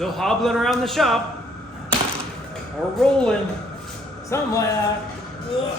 Still hobbling around the shop. Or rolling. Something like that. Ugh.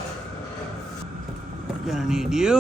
We're gonna need you.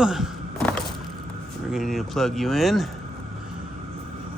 We're gonna need to plug you in.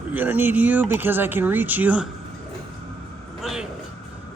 We're gonna need you because I can reach you. Right.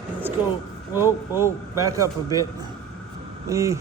Let's go. Whoa, whoa, back up a bit. We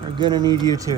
are gonna need you too.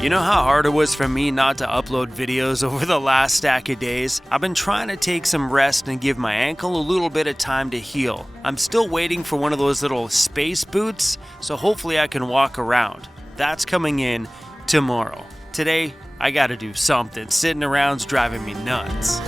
You know how hard it was for me not to upload videos over the last stack of days? I've been trying to take some rest and give my ankle a little bit of time to heal. I'm still waiting for one of those little space boots, so hopefully I can walk around. That's coming in tomorrow. Today, I gotta do something. Sitting around's driving me nuts.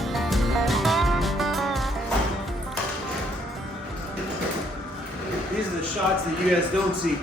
These are the shots that you guys don't see.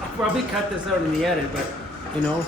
I'll probably cut this out in the edit, but you know,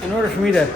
in order for me to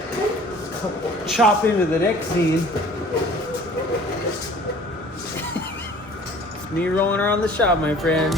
chop into the next scene, it's me rolling around the shop, my friends.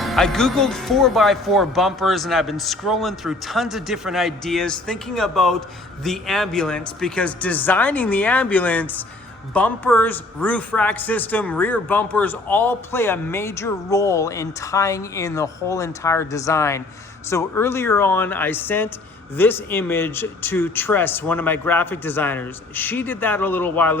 I googled 4x4 bumpers and I've been scrolling through tons of different ideas thinking about the ambulance, because designing the ambulance, bumpers, roof rack system, rear bumpers all play a major role in tying in the whole entire design. So earlier on, I sent this image to Tress, one of my graphic designers. She did that a little while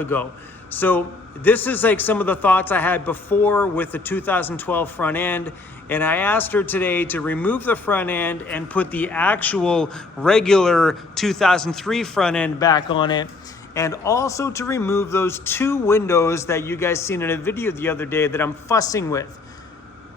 ago. So this is like some of the thoughts I had before with the 2012 front end. And I asked her today to remove the front end and put the actual regular 2003 front end back on it. And also to remove those two windows that you guys seen in a video the other day that I'm fussing with.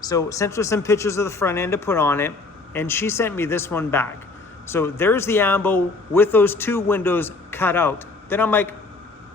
So sent her some pictures of the front end to put on it, and she sent me this one back. So there's the ambo with those two windows cut out. Then I'm like,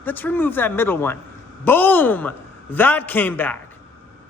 let's remove that middle one. Boom! That came back.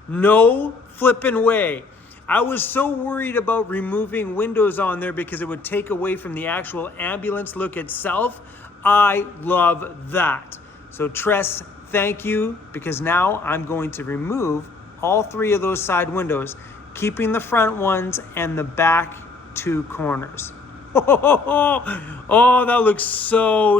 No flipping way. I was so worried about removing windows on there because it would take away from the actual ambulance look itself. I love that. So Tress, thank you, because now I'm going to remove all three of those side windows, keeping the front ones and the back two corners. Oh, that looks so,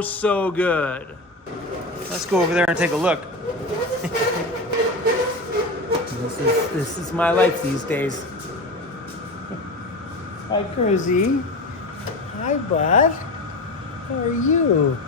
so good. Let's go over there and take a look. This is my life these days. Hi, Cruzy. Hi, bud. How are you?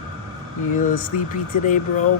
You a little sleepy today, bro?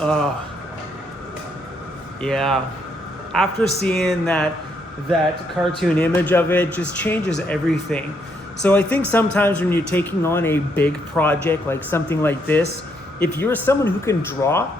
Oh. Yeah. After seeing that cartoon image of it, just changes everything. So I think sometimes when you're taking on a big project like something like this, if you're someone who can draw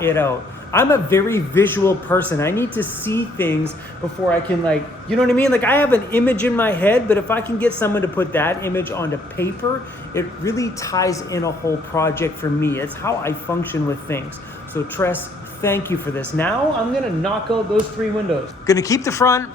it out. I'm a very visual person. I need to see things before I can, like, you know what I mean? Like, I have an image in my head, but if I can get someone to put that image onto paper, it really ties in a whole project for me. It's how I function with things. So Tress, thank you for this. Now I'm gonna knock out those three windows. Gonna keep the front.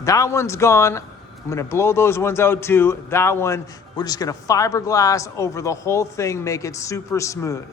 That one's gone. I'm gonna blow those ones out too. That one, we're just gonna fiberglass over the whole thing, make it super smooth.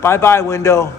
Bye-bye, window.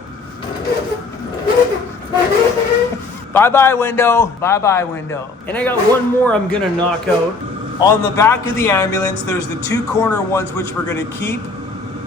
Bye-bye, window. Bye-bye, window. And I got one more I'm gonna knock out. On the back of the ambulance, there's the two corner ones which we're gonna keep,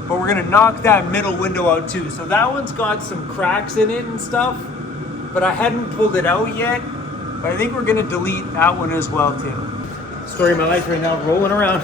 but we're gonna knock that middle window out too. So that one's got some cracks in it and stuff, but I hadn't pulled it out yet. But I think we're gonna delete that one as well too. Story of my life right now, rolling around.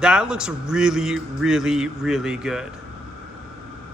That looks really, really, really good.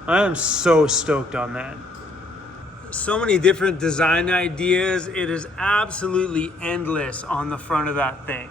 I am so stoked on that. So many different design ideas. It is absolutely endless on the front of that thing.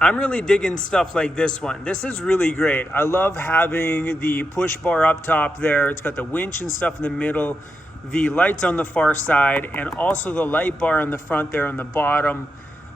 I'm really digging stuff like this one. This is really great. I love having the push bar up top there. It's got the winch and stuff in the middle, the lights on the far side, and also the light bar on the front there on the bottom.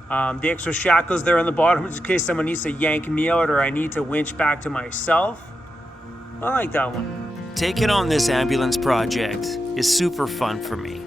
The extra shackles there on the bottom, just in case someone needs to yank me out or I need to winch back to myself. I like that one. Taking on this ambulance project is super fun for me.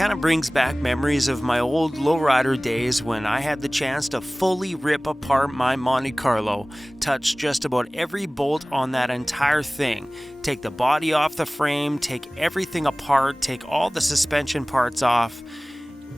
kind of brings back memories of my old lowrider days when I had the chance to fully rip apart my Monte Carlo, touch just about every bolt on that entire thing, take the body off the frame, take everything apart, take all the suspension parts off,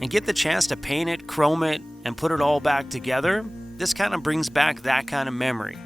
and get the chance to paint it, chrome it, and put it all back together. This kind of brings back that kind of memory.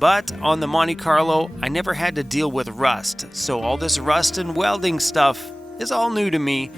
But on the Monte Carlo, I never had to deal with rust, so all this rust and welding stuff is all new to me.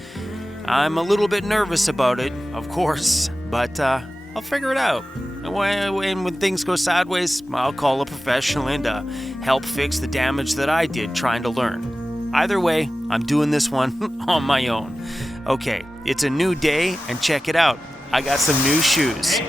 I'm a little bit nervous about it, of course, but I'll figure it out. And when things go sideways, I'll call a professional in to help fix the damage that I did trying to learn. Either way, I'm doing this one on my own. Okay, it's a new day, and check it out. I got some new shoes. Hey.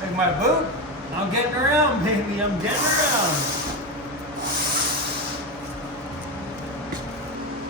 Like my boot. I'm getting around, baby. I'm getting around.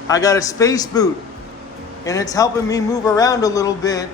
I got a space boot, and it's helping me move around a little bit,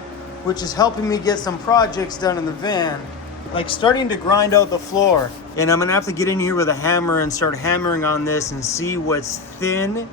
which is helping me get some projects done in the van, like starting to grind out the floor. And I'm gonna have to get in here with a hammer and start hammering on this and see what's thin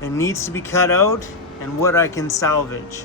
and needs to be cut out and what I can salvage.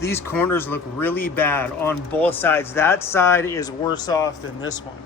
These corners look really bad on both sides. That side is worse off than this one.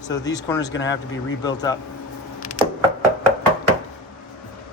So these corners are gonna have to be rebuilt up.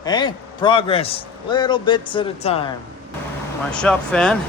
Hey, progress, little bits at a time. My shop fan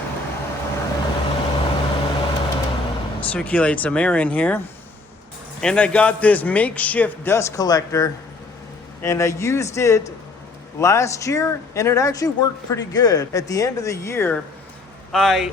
circulates some air in here. And I got this makeshift dust collector, and I used it last year, and it actually worked pretty good. At the end of the year, I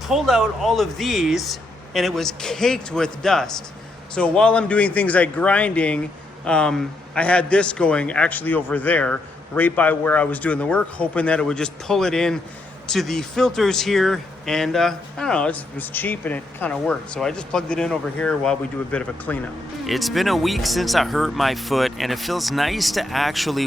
pulled out all of these, and it was caked with dust. So while I'm doing things like grinding, I had this going actually over there, right by where I was doing the work, hoping that it would just pull it in to the filters here. And I don't know, it was cheap and it kind of worked. So I just plugged it in over here while we do a bit of a cleanup. It's been a week since I hurt my foot, and it feels nice to actually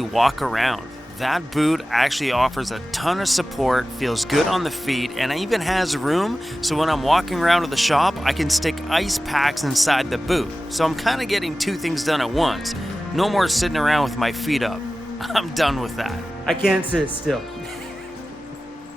walk around. That boot actually offers a ton of support, feels good on the feet, and it even has room so when I'm walking around to the shop, I can stick ice packs inside the boot. So I'm kind of getting two things done at once. No more sitting around with my feet up. I'm done with that. I can't sit still.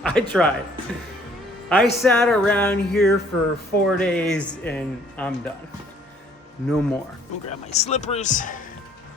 I tried. I sat around here for 4 days and I'm done. No more. I'll grab my slippers.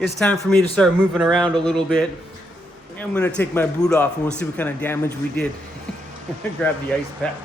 It's time for me to start moving around a little bit. I'm gonna take my boot off and we'll see what kind of damage we did. I'm gonna grab the ice pack.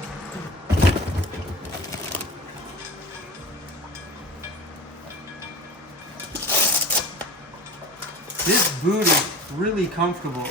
This boot is really comfortable.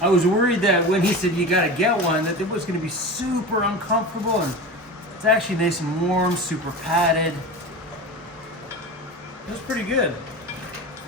I was worried that when he said you gotta get one, that it was gonna be super uncomfortable, and it's actually nice and warm, super padded. It was pretty good.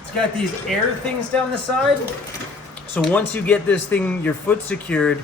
It's got these air things down the side. So once you get this thing, your foot secured,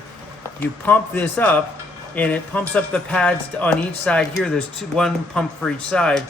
you pump this up and it pumps up the pads on each side here. There's one pump for each side,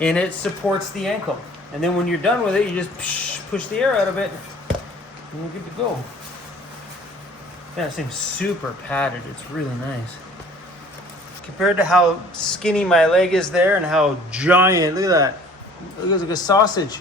and it supports the ankle. And then when you're done with it, you just push the air out of it and you're good to go. Yeah, this thing's super padded. It's really nice. Compared to how skinny my leg is there and how giant, look at that. It looks like a sausage.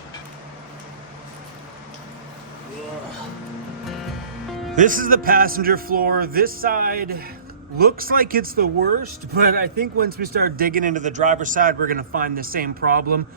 This is the passenger floor. This side looks like it's the worst, but I think once we start digging into the driver's side, we're gonna find the same problem.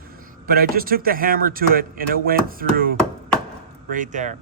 But I just took the hammer to it and it went through right there.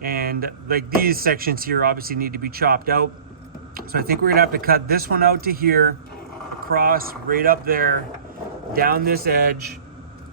And like these sections here obviously need to be chopped out. So I think we're gonna have to cut this one out to here, across, right up there, down this edge.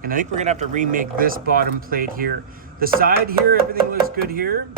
And I think we're gonna have to remake this bottom plate here. The side here, everything looks good here.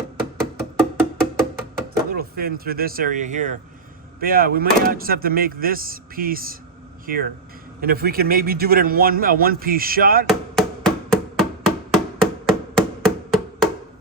It's a little thin through this area here. But yeah, we might just have to make this piece here. And if we can maybe do it in a one-piece shot.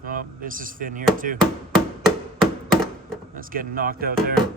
Oh, this is thin here too. That's getting knocked out there.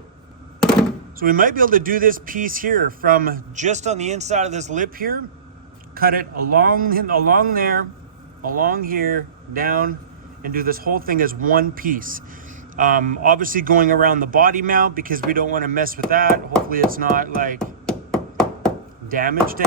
So we might be able to do this piece here from just on the inside of this lip here, cut it along there, along here, down, and do this whole thing as one piece. Obviously going around the body mount because we don't want to mess with that. Hopefully it's not like damaged.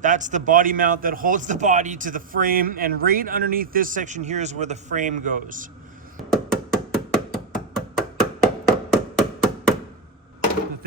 That's the body mount that holds the body to the frame, and right underneath this section here is where the frame goes.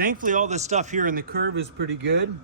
Thankfully, all the stuff here in the curve is pretty good.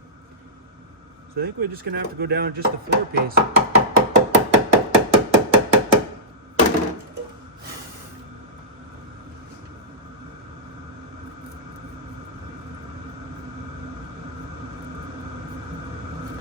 So I think we're just gonna have to go down just the floor piece.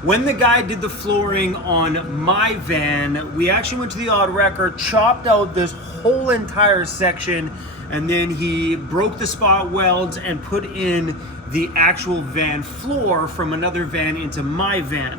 When the guy did the flooring on my van, we actually went to the Odd Wrecker, chopped out this whole entire section, and then he broke the spot welds and put in the actual van floor from another van into my van.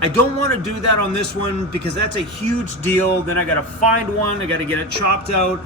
I don't want to do that on this one because that's a huge deal. Then I got to find one, I got to get it chopped out.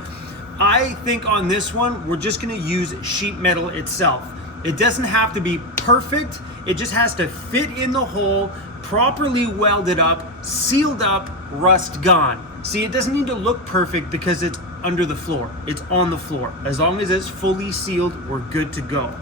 I think on this one, we're just going to use sheet metal itself. It doesn't have to be perfect. It just has to fit in the hole, properly welded up, sealed up, rust gone. See, it doesn't need to look perfect because it's under the floor. It's on the floor. As long as it's fully sealed, we're good to go.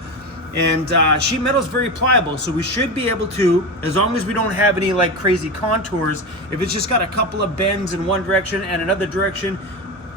And sheet metal is very pliable, so we should be able to, as long as we don't have any like crazy contours, if it's just got a couple of bends in one direction and another direction,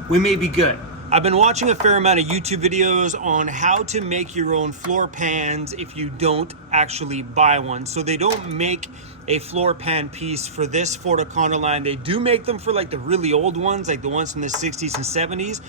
we may be good. I've been watching a fair amount of YouTube videos on how to make your own floor pans if you don't actually buy one. So they don't make a floor pan piece for this Ford Econo line. They do make them for like the really old ones, like the ones from the 60s and 70s,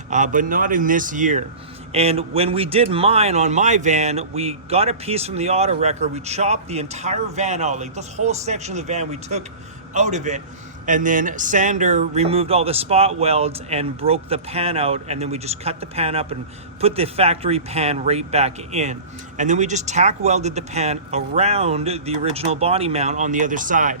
but not in this year. And when we did mine on my van, we got a piece from the auto wrecker. We chopped the entire van out, like this whole section of the van we took out of it. And then sander removed all the spot welds and broke the pan out, and then we just cut the pan up and put the factory pan right back in. And then we just tack welded the pan around the original body mount on the other side.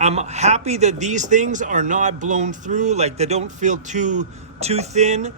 I'm happy that these things are not blown through, like they don't feel too thin,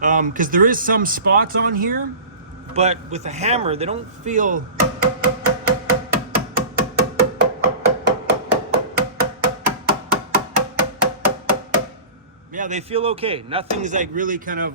because there is some spots on here, but with a hammer, they don't feel... Yeah, they feel okay. Nothing's like really kind of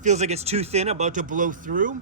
feels like it's too thin, about to blow through.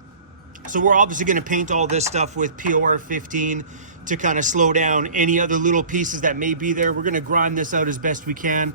So we're obviously going to paint all this stuff with POR 15 to kind of slow down any other little pieces that may be there. We're going to grind this out as best we can.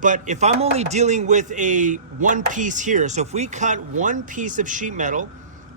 But if I'm only dealing with a one piece here, so if we cut one piece of sheet metal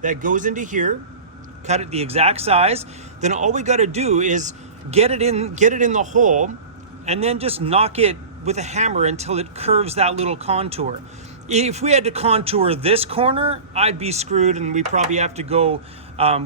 that goes into here, cut it the exact size, then all we got to do is get it in the hole, and then just knock it with a hammer until it curves that little contour. If we had to contour this corner, I'd be screwed, and we probably have to go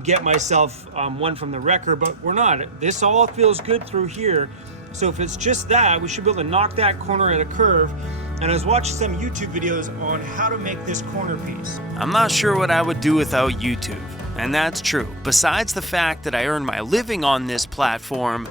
get myself one from the wrecker, but we're not. This all feels good through here. So if it's just that, we should be able to knock that corner at a curve. And I was watching some YouTube videos on how to make this corner piece. I'm not sure what I would do without YouTube, and that's true. Besides the fact that I earn my living on this platform,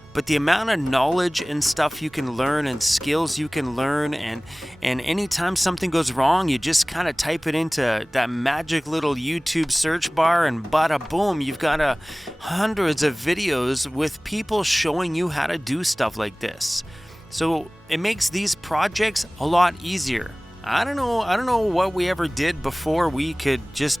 but the amount of knowledge and stuff you can learn and skills you can learn, and anytime something goes wrong, you just kind of type it into that magic little YouTube search bar, and bada boom, you've got hundreds of videos with people showing you how to do stuff like this. So it makes these projects a lot easier. I don't know what we ever did before we could just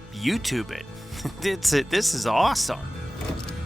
YouTube it. This is awesome.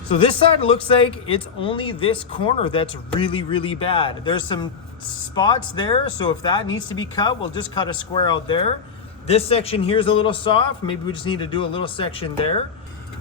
So this side looks like it's only this corner that's really, really bad. There's some spots there, so if that needs to be cut, we'll just cut a square out there. This section here is a little soft. Maybe we just need to do a little section there.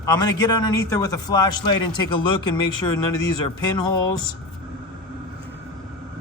I'm gonna get underneath there with a flashlight and take a look and make sure none of these are pinholes.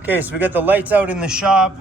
Okay, so we got the lights out in the shop,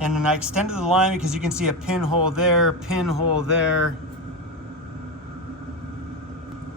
and then I extended the line because you can see a pinhole there,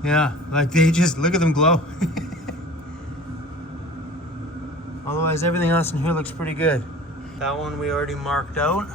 Yeah, like they just, look at them glow. Otherwise, everything else in here looks pretty good. That one we already marked out.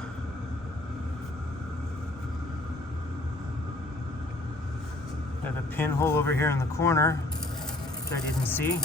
I have a pinhole over here in the corner that I didn't see.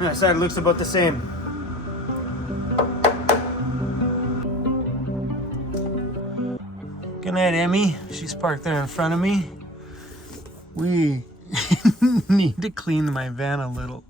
That side looks about the same. Good night, Emmy. She's parked there in front of me. We need to clean my van a little.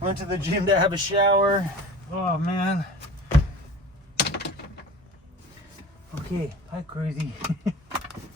Went to the gym to have a shower. Oh man. Okay, hi crazy.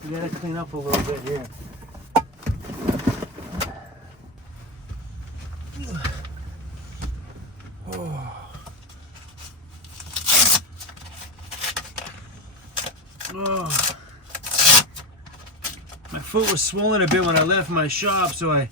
We gotta clean up a little bit here. Oh. My foot was swollen a bit when I left my shop, so I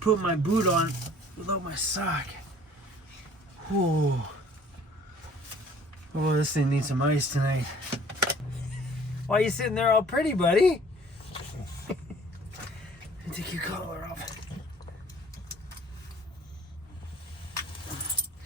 put my boot on without my sock. Oh, this thing needs some ice tonight. Why are you sitting there all pretty, buddy? Take your collar off.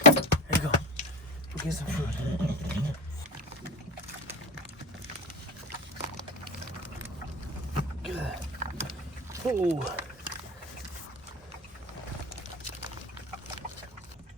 There you go. Go get some food. Good. Oh.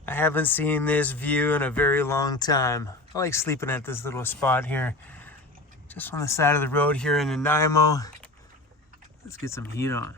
I haven't seen this view in a very long time. I like sleeping at this little spot here. Just on the side of the road here in Nanaimo. Let's get some heat on.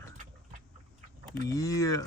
Yeah.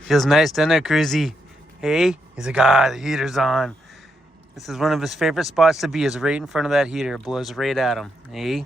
Feels nice, doesn't it, Cruzy? Hey? He's like, the heater's on. This is one of his favorite spots to be, is right in front of that heater. It blows right at him. Hey?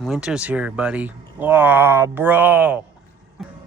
Winter's here, buddy. Oh, bro.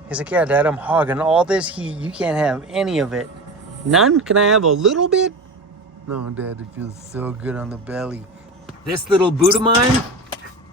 He's like, yeah, Dad, I'm hogging all this heat. You can't have any of it. None? Can I have a little bit? No, Dad, it feels so good on the belly. This little boot of mine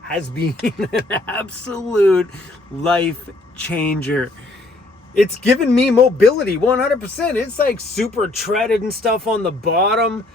has been an absolute life changer. It's given me mobility, 100%. It's like super treaded and stuff on the bottom.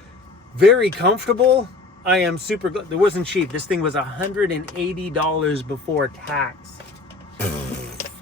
Very comfortable. I am super good. It wasn't cheap. This thing was $180 before tax.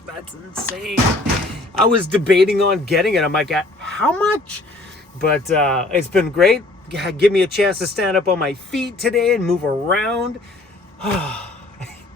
That's insane. I was debating on getting it. I'm like, how much? But it's been great. Give me a chance to stand up on my feet today and move around.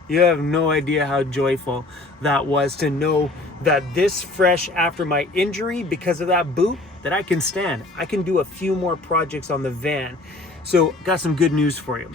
You have no idea how joyful that was to know that this fresh after my injury, because of that boot, that I can stand. I can do a few more projects on the van. So got some good news for you.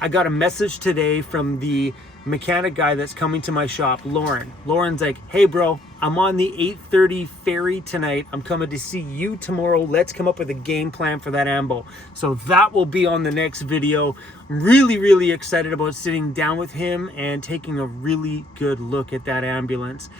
I got a message today from the mechanic guy that's coming to my shop, Lauren. Lauren's like, hey bro, I'm on the 8:30 ferry tonight. I'm coming to see you tomorrow. Let's come up with a game plan for that ambo. So that will be on the next video. I'm really, really excited about sitting down with him and taking a really good look at that ambulance.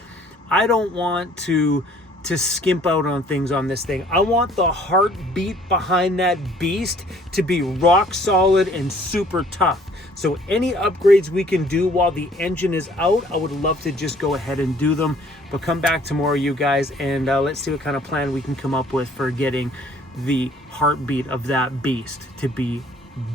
I don't want to skimp out on things on this thing. I want the heartbeat behind that beast to be rock solid and super tough. So any upgrades we can do while the engine is out, I would love to just go ahead and do them. But come back tomorrow, you guys, and let's see what kind of plan we can come up with for getting the heartbeat of that beast to be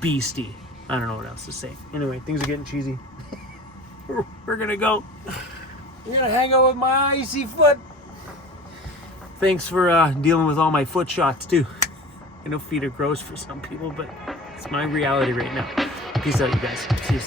beastie. I don't know what else to say. Anyway, things are getting cheesy. We're gonna go. I'm gonna hang out with my icy foot. Thanks for dealing with all my foot shots too. I know feet are gross for some people, but it's my reality right now. Peace out, you guys. See you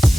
soon.